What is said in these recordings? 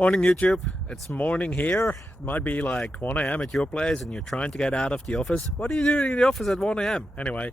Morning YouTube, it's morning here. It might be like 1 a.m. at your place and you're trying to get out of the office. What are you doing in the office at 1 a.m.? Anyway,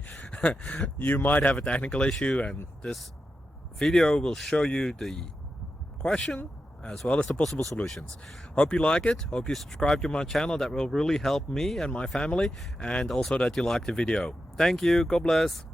you might have a technical issue and this video will show you the question as well as the possible solutions. Hope you like it, hope you subscribe to my channel. That will really help me and my family, and also that you like the video. Thank you, God bless.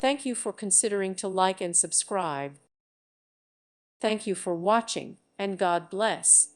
Thank you for considering to like and subscribe. Thank you for watching, and God bless.